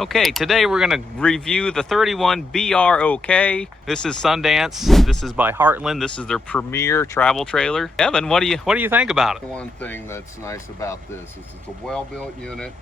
Okay, today we're going to review the 31BROK. This is Sundance. This is by Heartland. This is their premier travel trailer. Evan, what do you think about it? The one thing that's nice about this is it's a well-built unit.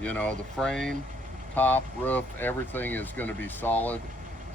You know, the frame, top, roof, everything is going to be solid.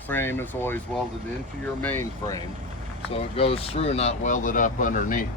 Frame is always welded into your main frame, so it goes through, not welded up underneath.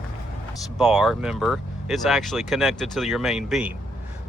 This bar, remember, it's actually connected to your main beam.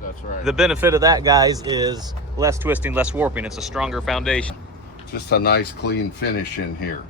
That's right. The benefit of that, guys, is less twisting, less warping. It's a stronger foundation. Just a nice clean finish in here.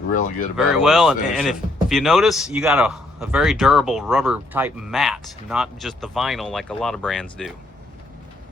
Really good about Very well, and if you notice, you got a very durable rubber type mat, not just the vinyl like a lot of brands do.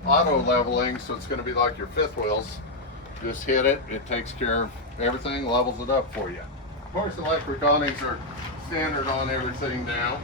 Auto leveling, so it's going to be like your fifth wheels. Just hit it, it takes care of everything, levels it up for you. Of course, electric awnings are standard on everything now.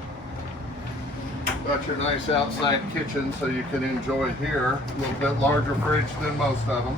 Got your nice outside kitchen so you can enjoy here. A little bit larger fridge than most of them.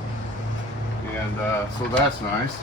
And so that's nice.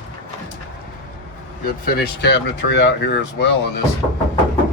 Good finished cabinetry out here as well, and this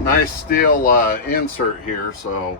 nice steel insert here, so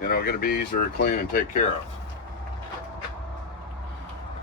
you know, going to be easier to clean and take care of.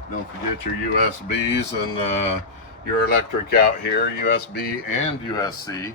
Don't forget your USBs and your electric out here, USB and USB,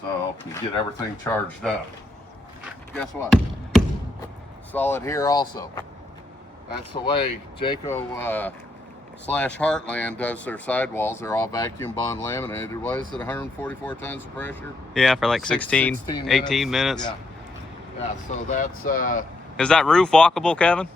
so you get everything charged up. Guess what? Solid here also. That's the way Jayco slash Heartland does their sidewalls. They're all vacuum bond laminated. What is it, 144 tons of pressure? Yeah, for like 16 18 minutes. Yeah, so that's... Is that roof walkable, Kevin?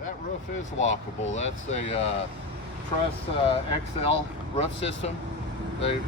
That roof is walkable. That's a Truss XL roof system. They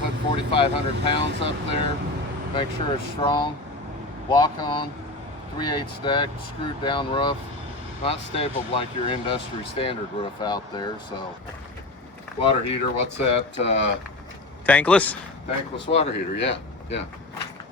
put 4,500 pounds up there, make sure it's strong. Walk on, 3/8 deck, screwed down roof, not stapled like your industry standard roof out there. So, water heater, what's that? Tankless? Tankless water heater, yeah.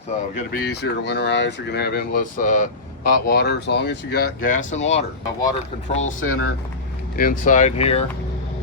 So, going to be easier to winterize. You're going to have endless hot water as long as you got gas and water. A water control center inside here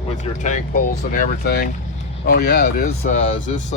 with your tank poles and everything. Oh yeah, it is. Is this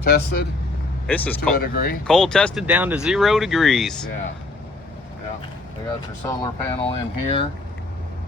tested? This is to a degree. Cold tested down to 0 degrees. Yeah. They got your solar panel in here,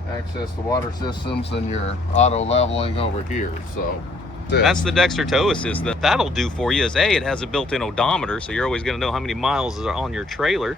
access to water systems, and your auto leveling over here. So that's the Dexter tow assist. That'll do for you is it has a built-in odometer, so you're always going to know how many miles are on your trailer.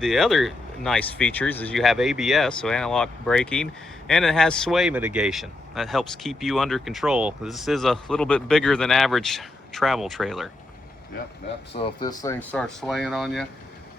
The other nice features is you have ABS, so analog braking, and it has sway mitigation. That helps keep you under control. This is a little bit bigger than average travel trailer. Yep. So if this thing starts swaying on you,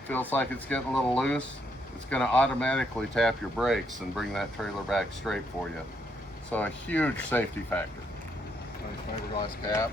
feels like it's getting a little loose, it's going to automatically tap your brakes and bring that trailer back straight for you. So a huge safety factor. Nice fiberglass cap,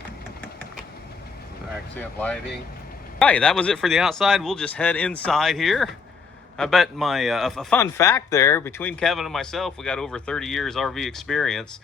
accent lighting. All right, that was it for the outside. We'll just head inside here. I bet my a fun fact there, between Kevin and myself, we got over 30 years RV experience.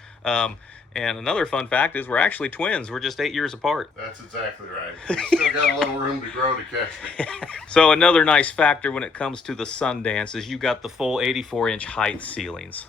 And another fun fact is we're actually twins. We're just 8 years apart. That's exactly right. We still got a little room to grow to catch me. So another nice factor when it comes to the Sundance is you got the full 84-inch height ceilings.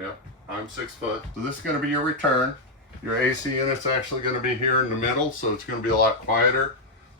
Yep, I'm 6 foot. So this is going to be your return. Your AC unit's actually going to be here in the middle, so it's going to be a lot quieter.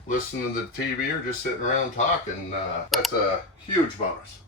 Listening to the TV or just sitting around talking, that's a huge bonus.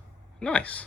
Nice.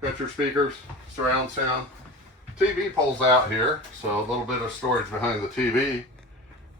Got your speakers, surround sound. TV pulls out here, so a little bit of storage behind the TV.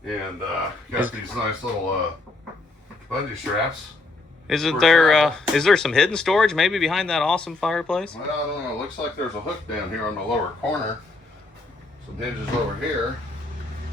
And got these nice little bungee straps. Is there some hidden storage maybe behind that awesome fireplace? Well, I don't know. It looks like there's a hook down here on the lower corner. Some hinges over here.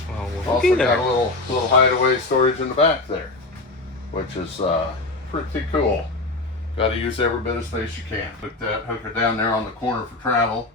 Well, Also got a little hideaway storage in the back there, which is pretty cool. Got to use every bit of space you can. Put that hooker down there on the corner for travel.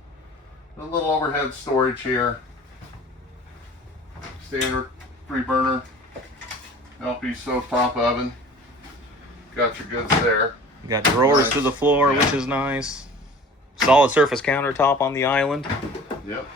A little overhead storage here. Standard 3-burner LP stovetop oven. Got your goods there. You got drawers to the floor, which is nice. Solid surface countertop on the island. Yep.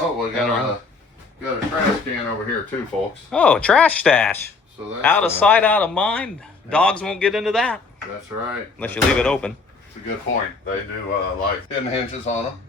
Oh, we got a trash can over here too, folks. Oh, a trash stash. So that's, out of sight, out of mind. Dogs won't get into that. That's right. Unless you leave it open. It's a good point. They do like hidden hinges on them.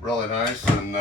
Really nice. And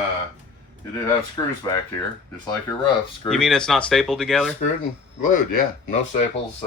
you do have screws back here, just like your roof. Screwed. You mean it's not stapled together? Screwed and glued, yeah. No staples.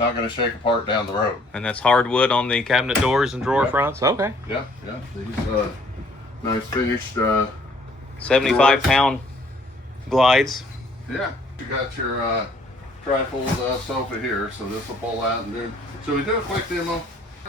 not going to shake apart down the road. And that's hardwood on the cabinet doors and drawer fronts? Okay. Yeah, yeah. These nice finished 75-pound glides. Yeah. You got your trifold sofa here, so this will pull out and do. So we do a quick demo.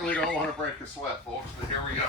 We don't want to break a sweat, folks, but here we go.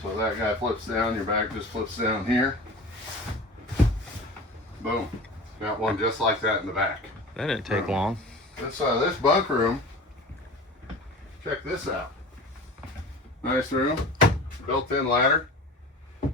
So that guy flips down, your back just flips down here. Boom. Got one just like that in the back. That didn't take long. This bunk room, check this out. Nice room, built-in ladder,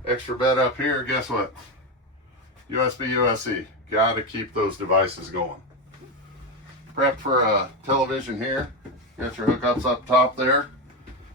extra bed up here. Guess what? USB, USB. Gotta keep those devices going. Prepped for a television here. Got your hookups up top there.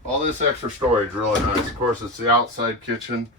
All this extra storage, really nice. Of course, it's the outside kitchen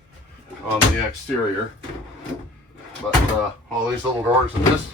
on the exterior. But all these little drawers and this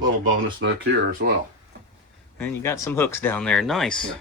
little bonus nook here as well. And you got some hooks down there. Nice. Yeah.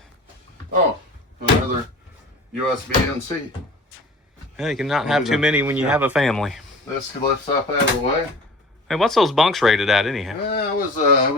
Oh, another USB-C. Yeah, you cannot have too many when you have a family. This lifts up out of the way. Hey, what's those bunks rated at anyhow? I was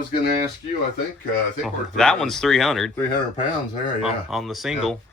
going to ask you. I think we're that one's 300. 300 pounds there. Yeah. On the single.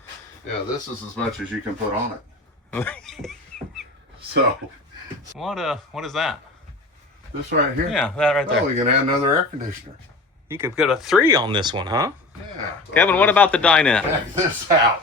Yeah, this is as much as you can put on it. So. What is that? This right here? Yeah, that right there. Oh, we can add another air conditioner. You could put a 3 on this one, huh? Yeah. Kevin, what about the dinette? Check this out.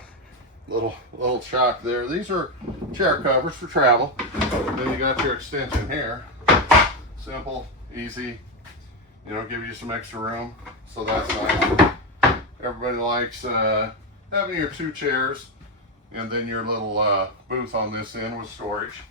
Little shock there. These are chair covers for travel. Then you got your extension here. Simple, easy. You know, give you some extra room. So that's nice. Everybody likes having your 2 chairs and then your little booth on this end with storage.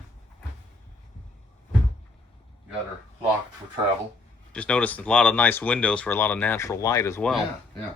Got her locked for travel. Just noticed a lot of nice windows for a lot of natural light as well. Yeah, yeah.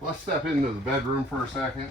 Let's step into the bedroom for a second.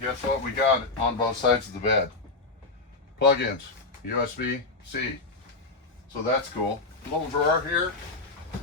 Guess what we got on both sides of the bed? Plug-ins, USB-C. So that's cool. Little drawer here,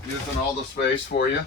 using all the space for you.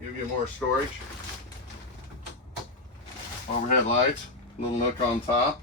Give you more storage. Overhead lights, little nook on top.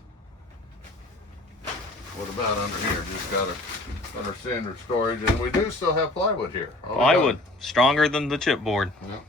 What about under here? Just got our standard storage, and we do still have plywood here. Plywood, stronger than the chipboard. Yeah.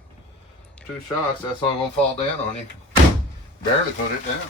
2 shots, that's not gonna fall down on you. Barely put it down.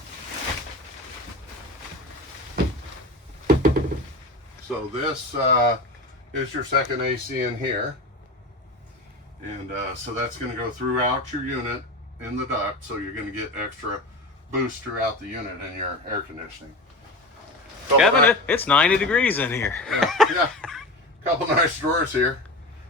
So this is your second AC in here, and so that's gonna go throughout your unit in the duct, so you're gonna get extra boost throughout the unit in your air conditioning. Kevin, it's 90 degrees in here. Yeah. Couple nice drawers here.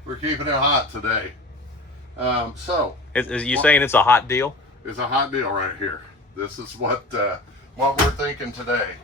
We're keeping it hot today. So, Is you saying it's a hot deal? It's a hot deal right here. This is what we're thinking today.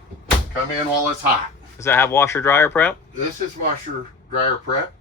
Come in while it's hot. Does that have washer dryer prep? This is washer dryer prep.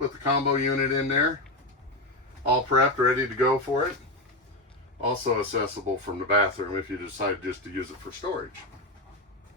Put the combo unit in there. All prepped, ready to go for it. Also accessible from the bathroom if you decide just to use it for storage.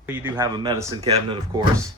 You do have a medicine cabinet, of course.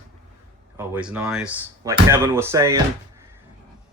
Always nice. Like Kevin was saying,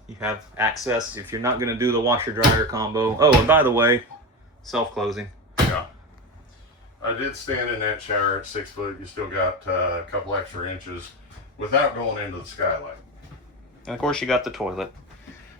you have access if you're not going to do the washer dryer combo. Oh, and by the way, self-closing. Yeah. I did stand in that shower at 6 foot. You still got a couple extra inches without going into the skylight. And of course, you got the toilet.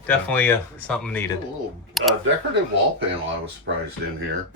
Definitely something needed. A little decorative wall panel I was surprised in here.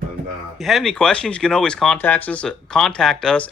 And, if you have any questions, you can always contact us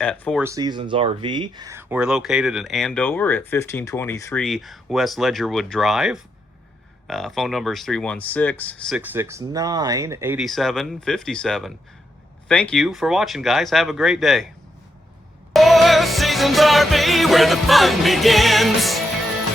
at Four Seasons RV. We're located in Andover at 1523 West Ledgerwood Drive. Phone number is 316-669-8757. Thank you for watching, guys. Have a great day. Four Seasons RV, where the fun begins.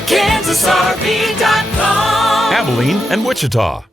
KansasRV.com. Abilene and Wichita.